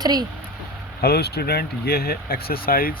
3। Hello student, ये है exercise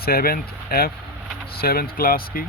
7th F 7th class की।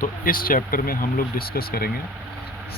तो इस चैप्टर में हम लोग डिस्कस करेंगे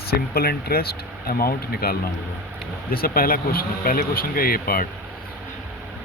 सिंपल इंटरेस्ट अमाउंट निकालना होगा। जैसे पहला क्वेश्चन है, पहले क्वेश्चन का ये पार्ट,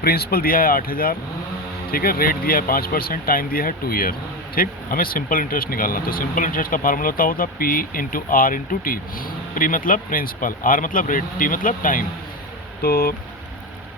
प्रिंसिपल दिया है 8000, ठीक है, रेट दिया है 5%, टाइम दिया है 2 ईयर, ठीक। हमें सिंपल इंटरेस्ट निकालना। तो सिंपल इंटरेस्ट का फार्मूला होता P into R into T. P मतलब प्रिंसिपल, R मतलब रेट, T मतलब टाइम। तो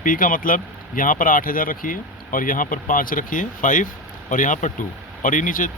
P का मतलब यहाँ पर 8000 रखिए और यहाँ पर 5 रखिए 5 और यहाँ पर 2 और ये नीचे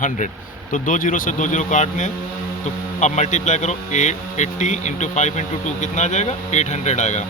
100। तो 2 जीरो से 2 जीरो काटने, तो अब मल्टीप्लाई करो 80 इंटू 5 इंटू 2 कितना आ जाएगा, 800 आएगा।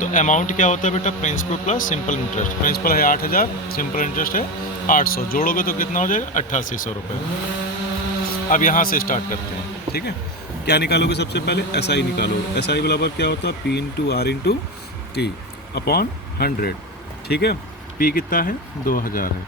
तो अमाउंट क्या होता है बेटा, principal plus simple interest. Principal है 8000, सिंपल इंटरेस्ट है 800, जोड़ोगे तो कितना हो जाएगा, 8800 रुपये। अब यहाँ से स्टार्ट करते हैं, ठीक है। क्या निकालोगे, सबसे पहले SI निकालोगे। SI बराबर क्या होता है, P into R into T upon 100, ठीक है। P कितना है, 2000 है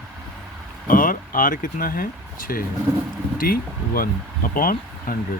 और R कितना है, 6 है। T 1 अपॉन 100,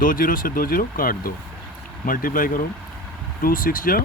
2 जीरो से 2 जीरो काट दो, मल्टीप्लाई करो, 2 6 जा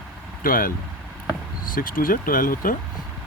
12, 6 2 जा 12 होता है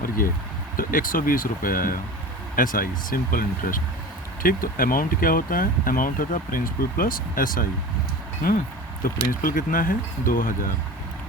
और ये तो 120 रुपये आया SI सिंपल इंटरेस्ट, ठीक। तो अमाउंट क्या होता है, अमाउंट होता है प्रिंसिपल प्लस SI। तो प्रिंसिपल कितना है, 2000।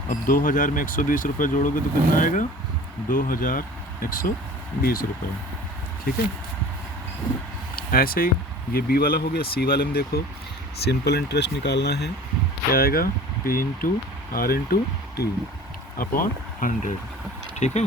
अब 2000 में 120 रुपये जोड़ोगे तो कितना आएगा, 2120 रुपये, ठीक है। ऐसे ही ये B वाला हो गया। C वाले में देखो, सिंपल इंटरेस्ट निकालना है, क्या आएगा, P into R into T upon 100, ठीक है।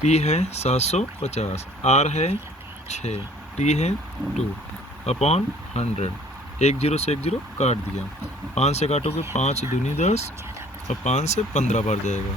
P है 750, R है 6, T है 2 अपॉन 100। 1 जीरो से 1 जीरो काट दिया, 5 से काटोगे 5 दूनी 10 और 5 से 15 बार जाएगा,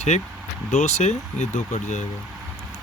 ठीक। 2 से ये 2 कट जाएगा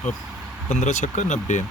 और 15 छक्का 90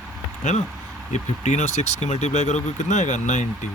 है ना। ये 15 और 6 की मल्टीप्लाई करोगे कितना आएगा, 90।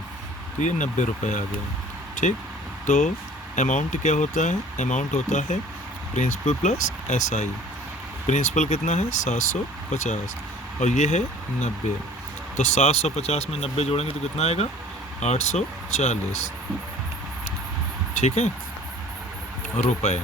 तो ये 90 रुपये आ गया, ठीक। तो अमाउंट क्या होता है, अमाउंट होता है प्रिंसिपल प्लस SI। प्रिंसिपल कितना है, 750 और ये है 90। तो 750 में 90 जोड़ेंगे तो कितना आएगा, 840, ठीक है, रुपये।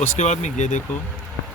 उसके बाद में ये देखो,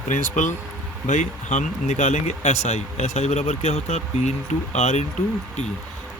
प्रिंसिपल भाई हम निकालेंगे SI बराबर क्या होता है, P into R into T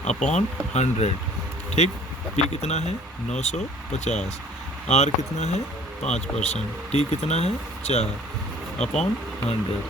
upon 100, ठीक। P कितना है, 950, R कितना है 5%, T कितना है 4 अपॉन 100।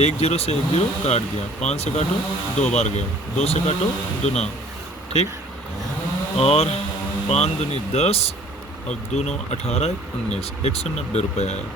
1 जीरो से 1 जीरो काट दिया, 5 से काटो 2 बार गया, 2 से काटो दुना, ठीक। और 5 दूनी 10 और दोनों 18 19, 190 रुपये आया,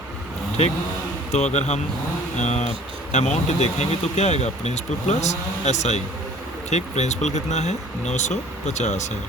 ठीक। तो अगर हम अमाउंट देखेंगे तो क्या आएगा, प्रिंसिपल प्लस SI, ठीक। प्रिंसिपल कितना है, 950 है,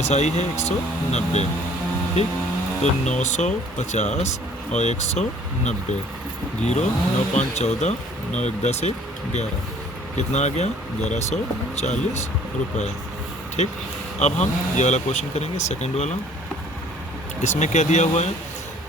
SI है 190, ठीक। तो 950 और 190, 0 9 5 14, 9 1 10 1 11, कितना आ गया, 1140 रुपये, ठीक। अब हम ये वाला क्वेश्चन करेंगे, सेकंड वाला। इसमें क्या दिया हुआ है,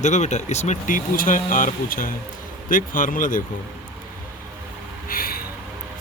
देखो बेटा, इसमें T पूछा है, R पूछा है। तो एक फार्मूला देखो,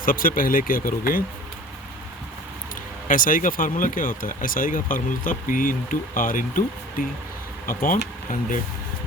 सबसे पहले क्या करोगे, SI का फार्मूला क्या होता है, SI का फार्मूला होता है P into R into T upon 100।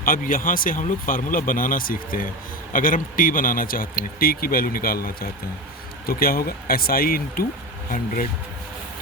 अब यहाँ से हम लोग फार्मूला बनाना सीखते हैं। अगर हम T बनाना चाहते हैं, T की वैल्यू निकालना चाहते हैं, तो क्या होगा, SI इंटू 100,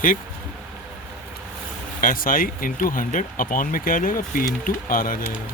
ठीक। SI इंटू 100 अपॉन में क्या आ जाएगा, P इंटू R आ जाएगा,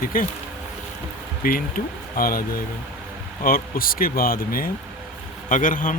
ठीक है। P इंटू R आ जाएगा। और उसके बाद में अगर हम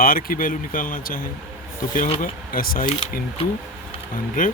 R की वैल्यू निकालना चाहें तो क्या होगा, SI इंटू 100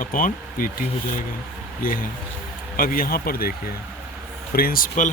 अपॉन PT हो जाएगा, ये है। अब यहाँ पर देखिए, प्रिंसिपल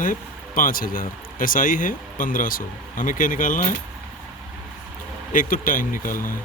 है 5000, SI है 1500। हमें क्या निकालना है, एक तो टाइम निकालना है,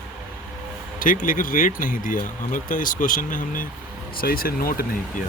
ठीक। लेकिन रेट नहीं दिया, हमें लगता है इस क्वेश्चन में हमने सही से नोट नहीं किया।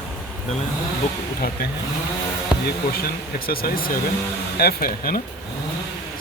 चलें बुक उठाते हैं, ये क्वेश्चन एक्सरसाइज 7F है ना।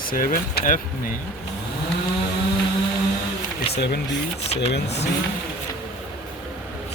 7F में 7B 7C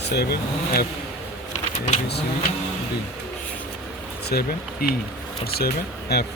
7F ABCD 7E और 7F।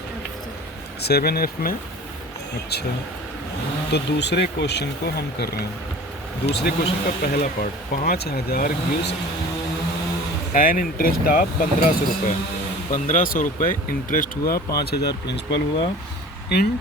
7F में, अच्छा, तो दूसरे क्वेश्चन को हम कर रहे हैं, दूसरे क्वेश्चन का पहला part, 5000 gives an interest of 1500 रुपये। 1500 रुपये इंटरेस्ट हुआ, 5000 प्रिंसिपल हुआ इन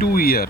2 ईयर।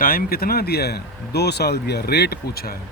टाइम कितना दिया है? 2 साल दिया। रेट पूछा है,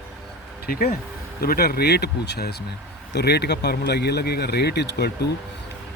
ठीक है। तो बेटा रेट पूछा है इसमें, तो रेट का फार्मूला ये लगेगा, rate is equal to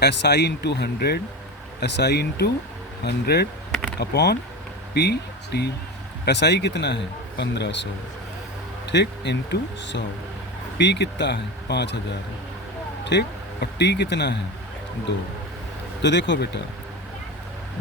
SI into 100, SI into 100 upon PT। SI कितना है? 1500, ठीक, इंटू 100। P कितना है? 5000, ठीक, और T कितना है? 2। तो देखो बेटा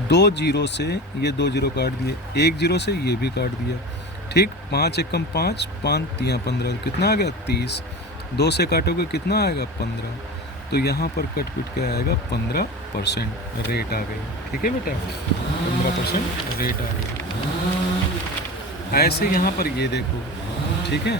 2 जीरो से ये 2 जीरो काट दिए, 1 जीरो से ये भी काट दिया, ठीक। 5 एकम 5, 5 तियाँ 15, कितना आ गया? 30। 2 से काटोगे कितना आएगा? 15। तो यहाँ पर कट पिट के आएगा 15% रेट आ गई, ठीक है बेटा, 15% रेट आ गई। ऐसे यहाँ पर ये देखो, ठीक है,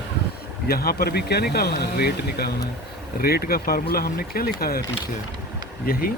यहाँ पर भी क्या निकालना है? रेट निकालना है। रेट का फार्मूला हमने क्या लिखा है पीछे? यही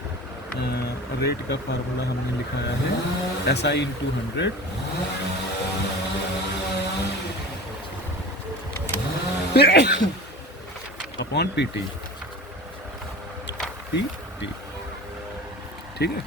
रेट का फार्मूला हमने लिखाया है SI इंटू 100 अपॉन PT, ठीक है।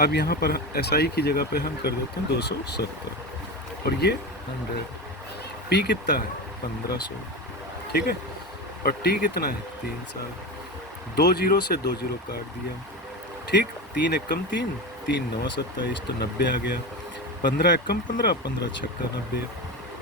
अब यहाँ पर SI की जगह पे हम कर देते हैं 270 और ये 100। P कितना है? 1500, ठीक है, और T कितना है? 3 साल। 2 जीरो से 2 जीरो काट दिया, ठीक। 3 एकम 3, 3 9 27, तो 90 आ गया। 15 एकम 15, 15 छक्का 90,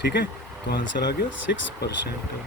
ठीक है। तो आंसर आ गया 6%,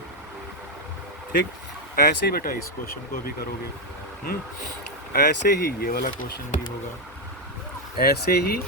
ठीक। ऐसे ही बेटा इस क्वेश्चन को भी करोगे, ऐसे ही ये वाला क्वेश्चन भी होगा, ऐसे ही।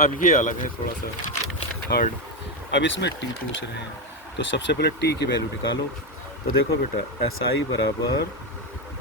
अब ये अलग है थोड़ा सा हार्ड। अब इसमें T पूछ रहे हैं, तो सबसे पहले T की वैल्यू निकालो। तो देखो बेटा SI बराबर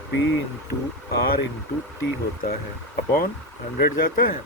P into R into T होता है, अपॉन 100 जाता है,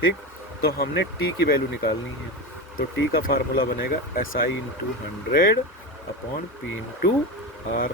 ठीक। तो हमने T की वैल्यू निकालनी है, तो T का फार्मूला बनेगा SI into 100 upon P into R,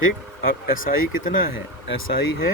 ठीक। अब SI कितना है? SI है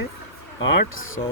800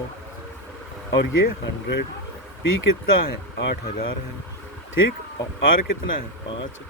और ये 100। P कितना है? 8000 है, ठीक। और R कितना है? 5।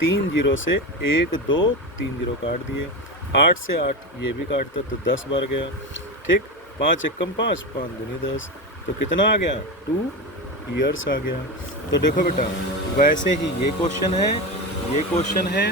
3 जीरो से 1 2 3 जीरो काट दिए, 8 से 8 ये भी काटता तो 10 बार गया, ठीक। 5 एकम 5, 5 दूनी 10, तो कितना आ गया? 2 ईयर्स आ गया। तो देखो बेटा वैसे ही ये क्वेश्चन है, ये क्वेश्चन है,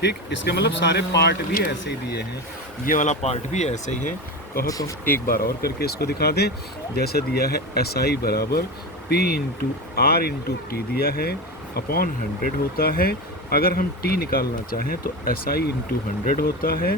ठीक। इसके मतलब सारे पार्ट भी ऐसे ही दिए हैं, ये वाला पार्ट भी ऐसे ही है। कहो तो एक बार और करके इसको दिखा दें। जैसे दिया है SI बराबर P into R into T दिया है, अपॉन 100 होता है। अगर हम T निकालना चाहें तो SI इंटू 100 होता है,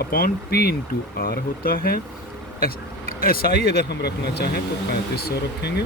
अपॉन P इंटू R होता है। SI अगर हम रखना चाहें तो 3500 रखेंगे,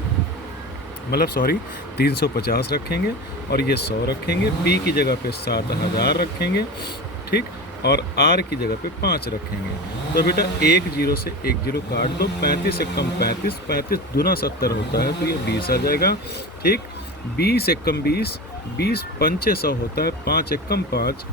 मतलब सॉरी 350 रखेंगे, और ये 100 रखेंगे। P की जगह पे 7000 रखेंगे, ठीक, और R की जगह पे 5 रखेंगे। तो बेटा 1 जीरो से 1 जीरो काट दो, 35 एकम 35, 35 दूना 70 होता है, तो ये 20 आ जाएगा, ठीक। 20 एकम 20, 20 पंचे 100 होता है, 5 एकम 5,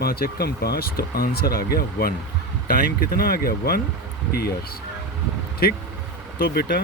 5 एकम 5, तो आंसर आ गया 1। टाइम कितना आ गया? 1 ईयर्स, ठीक। तो बेटा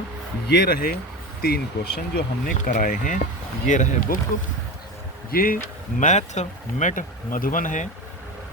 ये रहे 3 क्वेश्चन जो हमने कराए हैं, ये रहे बुक। ये मैथ मधुबन है,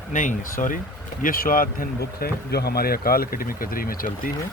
नहीं सॉरी, ये स्वाध्ययन बुक है जो हमारे अकाल एकेडमी कदरी में चलती है।